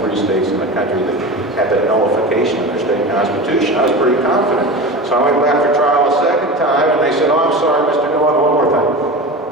3 states in the country that had that nullification of their state constitution. I was pretty confident. So I went back for trial a second time, and they said, oh, I'm sorry, Mr. Dillon, one more thing.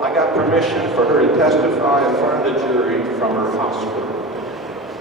I got permission for her to testify in front of the jury from her hospital.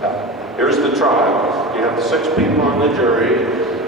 Now, here's the trial. You have 6 people on the jury,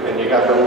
and you got the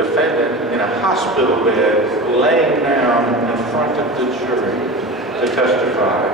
defendant in a hospital bed laying down in front of the jury to testify.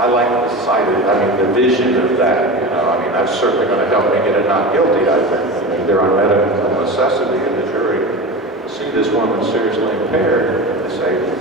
I like the sight of, the vision of that, that's certainly going to help me get a not guilty, I think. Either on medical necessity in the jury to see this woman seriously impaired and disabled.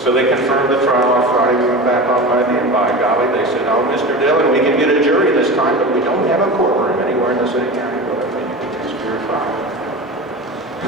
So they confirmed the trial on Friday. We went back on Monday, and by golly, they said, oh, Mr. Dillon, we can get a jury this time, but we don't have a courtroom anywhere in the city county building.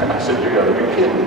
I said, you gotta be kidding.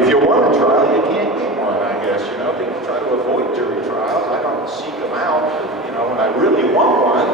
If you want a trial, you can't get one, I guess. People try to avoid jury trials. I don't seek them out. But, when I really want one,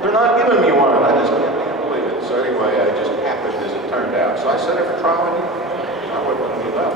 they're not giving me one. I just can't believe it. So anyway, it just happened as it turned out. So I set her for trial, and I wouldn't give up.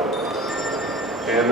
And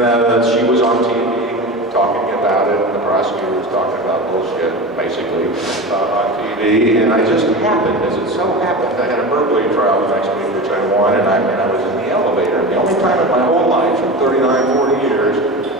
she was on TV talking about it, and the prosecutor was talking about bullshit, basically, on TV. And I just happened, as it so happened, I had a burglary trial the next week, which I won, and I was in the elevator. The only time in my whole life, from 39, 40 years,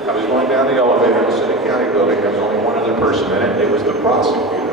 I was going down the elevator in the city county building. There was only one other person in it. It was the prosecutor.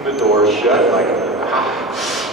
And the door shut, like,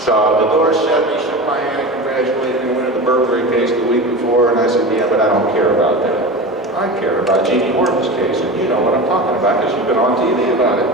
So the door shut, he shook my hand and congratulated me, went to the burglary case the week before, and I said, yeah, but I don't care about that. I care about Jeannie Horton's case, and you know what I'm talking about because you've been on TV about it.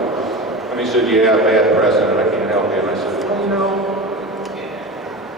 And he said, yeah, bad president, I can't help you. And I said, well,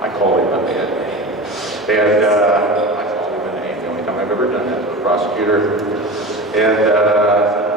I called him a bad name. And I called him a name, the only time I've ever done that to a prosecutor. And,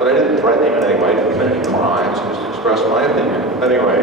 but I didn't threaten him in any way, I didn't commit any crimes, I just expressed my opinion. Anyway,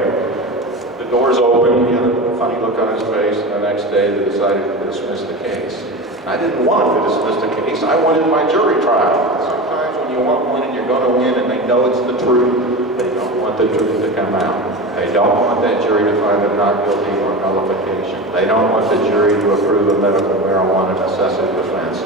the doors open, he had a funny look on his face, and the next day they decided to dismiss the case. I didn't want to dismiss the case, I wanted my jury trial. Sometimes when you want one and you're going to win and they know it's the truth, they don't want the truth to come out. They don't want that jury to find them not guilty or nullification. They don't want the jury to approve of medical marijuana necessity defense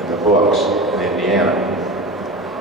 in the books in Indiana.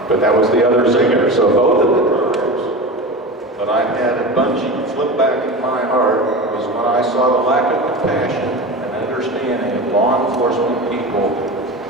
But that was the other zinger. So both of the times that I had a bungee flip back in my heart was when I saw the lack of compassion and understanding of law enforcement people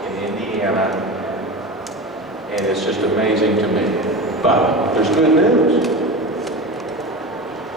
in Indiana, and it's just amazing to me. But there's good news.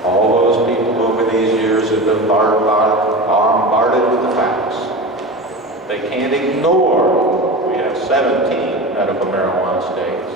All those people over these years have been bombarded with the facts. They can't ignore, we have 17 medical marijuana states.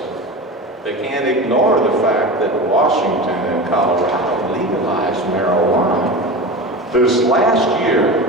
They can't ignore the fact that Washington and Colorado legalized marijuana this last year.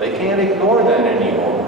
They can't ignore that anymore.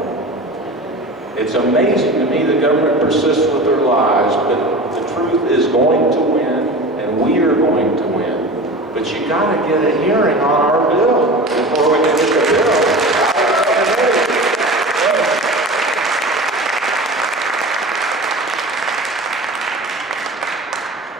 It's amazing to me the government persists with their lies, but the truth is going to win, and we are going to win. But you got to get a hearing on our bill before we can get the bill.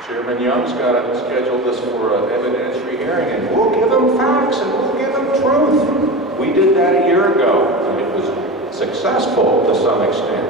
Chairman Young's got to schedule this for an evidentiary hearing, and we'll give them facts and we'll give them truth. We did that a year ago, and it was successful to some extent.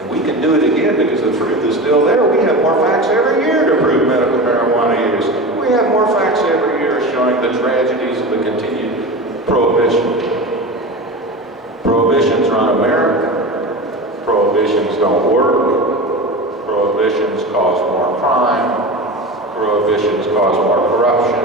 And we can do it again because the truth is still there. We have more facts every year to prove medical marijuana use. We have more facts every year showing the tragedies of the continued prohibition. Prohibitions run America. Prohibitions don't work. Prohibitions cause more crime. Prohibitions cause more corruption.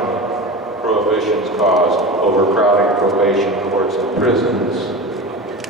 Prohibitions cause overcrowding probation courts and prisons.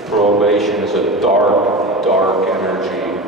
Prohibition is a dark, dark energy.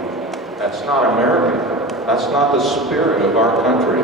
That's not American. That's not the spirit of our country.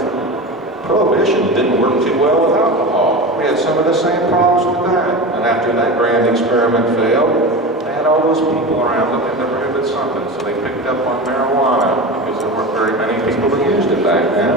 Prohibition didn't work too well with alcohol. We had some of the same problems with that. And after that grand experiment failed, they had all those people around looking to prohibit something. So they picked up on marijuana because there weren't very many people that used it back then.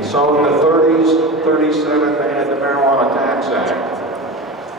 And so in the 30s, 37, they had the Marijuana Tax Act.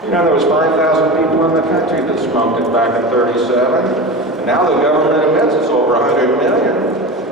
There was 5,000 people in the country that smoked it back in 37. And now the government admits it's over 100 million.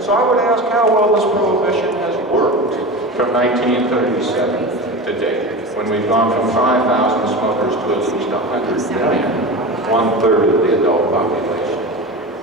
So I would ask how well this prohibition has worked from 1937 to date, when we've gone from 5,000 smokers to at least 100 million, 1/3 of the adult population,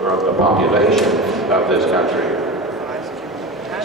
or of the population of this country.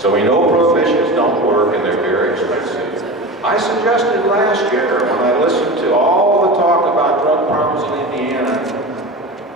So we know prohibitions don't work and they're very expensive. I suggested last year when I listened to all the talk about drug problems in Indiana,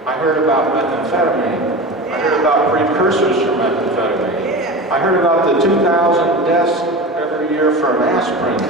I heard about methamphetamine. I heard about precursors for methamphetamine. I heard about the 2,000 deaths every year from aspirin.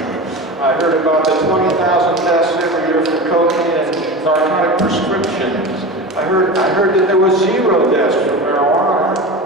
I heard about the 20,000 deaths every year from cocaine and narcotic prescriptions. I heard that there was 0 deaths from marijuana.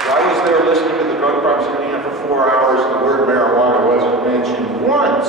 So I was there listening to the drug problems in Indiana for 4 hours and the word marijuana wasn't mentioned once.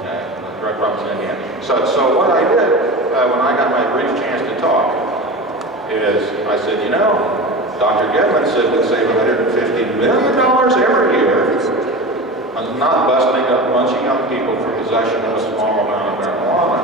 Okay, the drug problems in Indiana. So what I did when I got my brief chance to talk is I said, you know, Dr. Gedlin said we'd save $150 million every year on not busting up a bunch of young people for possession of a small amount of marijuana.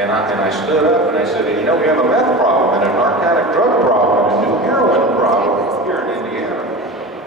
And I stood up and I said, you know, we have a meth problem and a narcotic drug problem and a new heroin problem here in Indiana.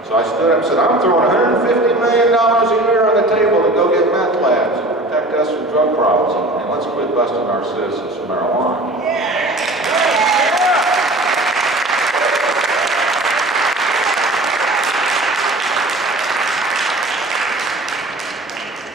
So I stood up and said, I'm throwing $150 million a year on the table to go get meth labs and protect us from drug problems, and let's quit busting our citizens for marijuana.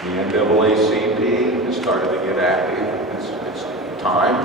The NAACP has started to get active. It's time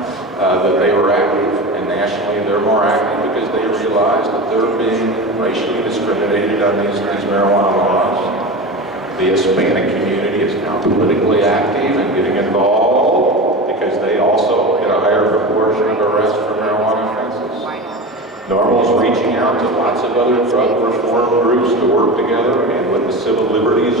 that they were active, and nationally they're more active because they realize that they're being racially discriminated on these marijuana laws. The Hispanic community is now politically active and getting involved because they also get a higher proportion of arrests for marijuana offenses. Norml's reaching out to lots of other drug reform groups to work together, and with the Civil Liberties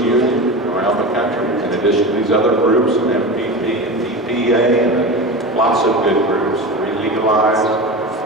Union around the country, in addition to these other groups, and MPP and DPA, and lots of good groups, Relegalize.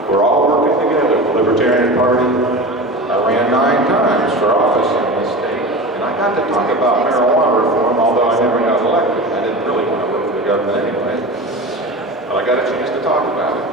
We're all working together. The Libertarian Party, I ran 9 times for office in this state, and I got to talk about marijuana reform, although I never got elected. I didn't really want to work for the government anyway, but I got a chance to talk about it.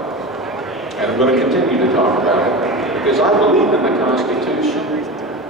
And I'm going to continue to talk about it because I believe in the Constitution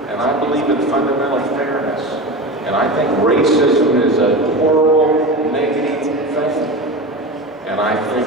and I believe in fundamental fairness. And I think racism is a horrible, negative thing. And I think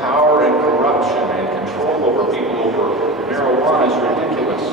power and corruption and control over people over marijuana is ridiculous.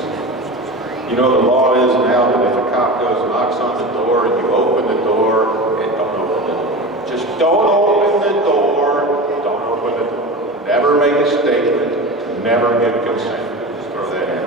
You know, the law is now that if a cop goes and knocks on the door and you open the door, and don't open the door. Just don't open the door. Don't open the door. Never make a statement, never give consent. Just throw that in.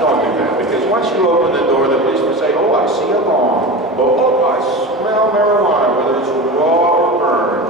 Don't do that, because once you open the door, the police will say, oh, I see a bomb. Oh, I smell marijuana, whether it's raw or burned.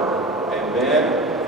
And then,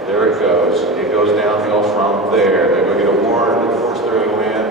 there it goes. It goes downhill from there. They're going to get a warrant, of course they're going to win.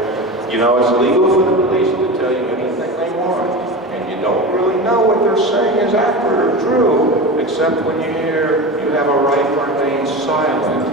You know, it's legal for the police to tell you anything they want. And you don't really know what they're saying is accurate or true, except when you hear you have a right to remain silent.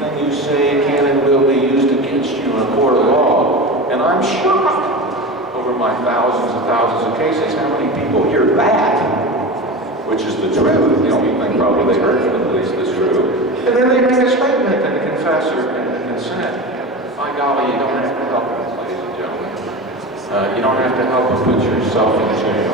Anything you say can and will be used against you in a court of law. And I'm shocked over my thousands and thousands of cases how many people hear that, which is the truth. The only thing probably they heard from the police that's true. And then they make a statement and confess or consent. My golly, you don't have to help them, ladies and gentlemen. You don't have to help them put yourself in jail.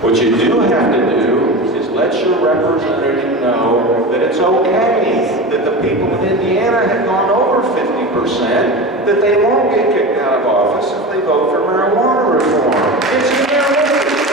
What you do have to do is let your representative know that it's okay that the people in Indiana have gone over 50%, that they won't get kicked out of office if they vote for marijuana reform. It's in their interest.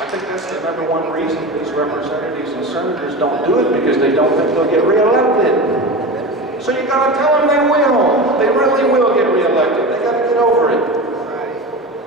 I think that's the #1 reason these representatives and senators don't do it, because they don't think they'll get reelected. So you gotta tell them they will. They really will get reelected. They gotta get over it.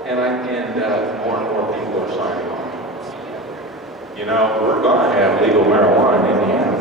And more and more people are signing on. You know, we're gonna have legal marijuana in Indiana.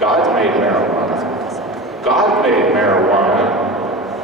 God made marijuana. God made marijuana.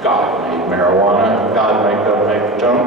God made marijuana. God don't make junk.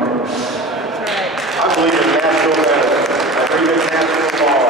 I believe in natural medicine. I believe in natural law.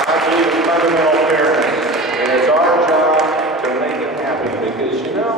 And I believe in fundamental fairness. And it's our job to make it happen, because, you know,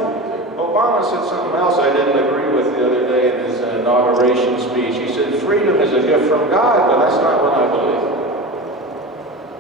Obama said something else I didn't agree with the other day in his inauguration speech. He said, freedom is a gift from God, but that's not what I believe.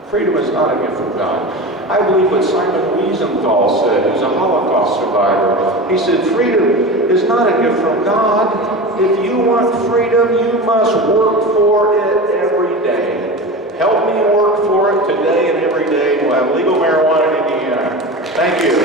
Freedom is not a gift from God. I believe what Simon Wiesenthal said, who's a Holocaust survivor. He said, freedom is not a gift from God. If you want freedom, you must work for it every day. Help me work for it today and every day. We'll have legal marijuana in Indiana. Thank you.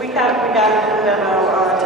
We got a memo.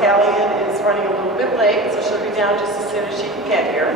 Talian is running a little bit late, so she'll be down just as soon as she can get here.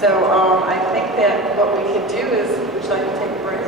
So I think that what we can do is, would you like to take a break?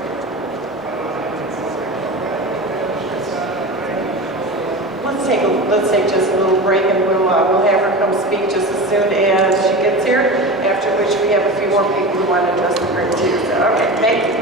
Let's take just a little break, and we'll have her come speak just as soon as she gets here. After which we have a few more people who want to address the group too. So okay, thank you.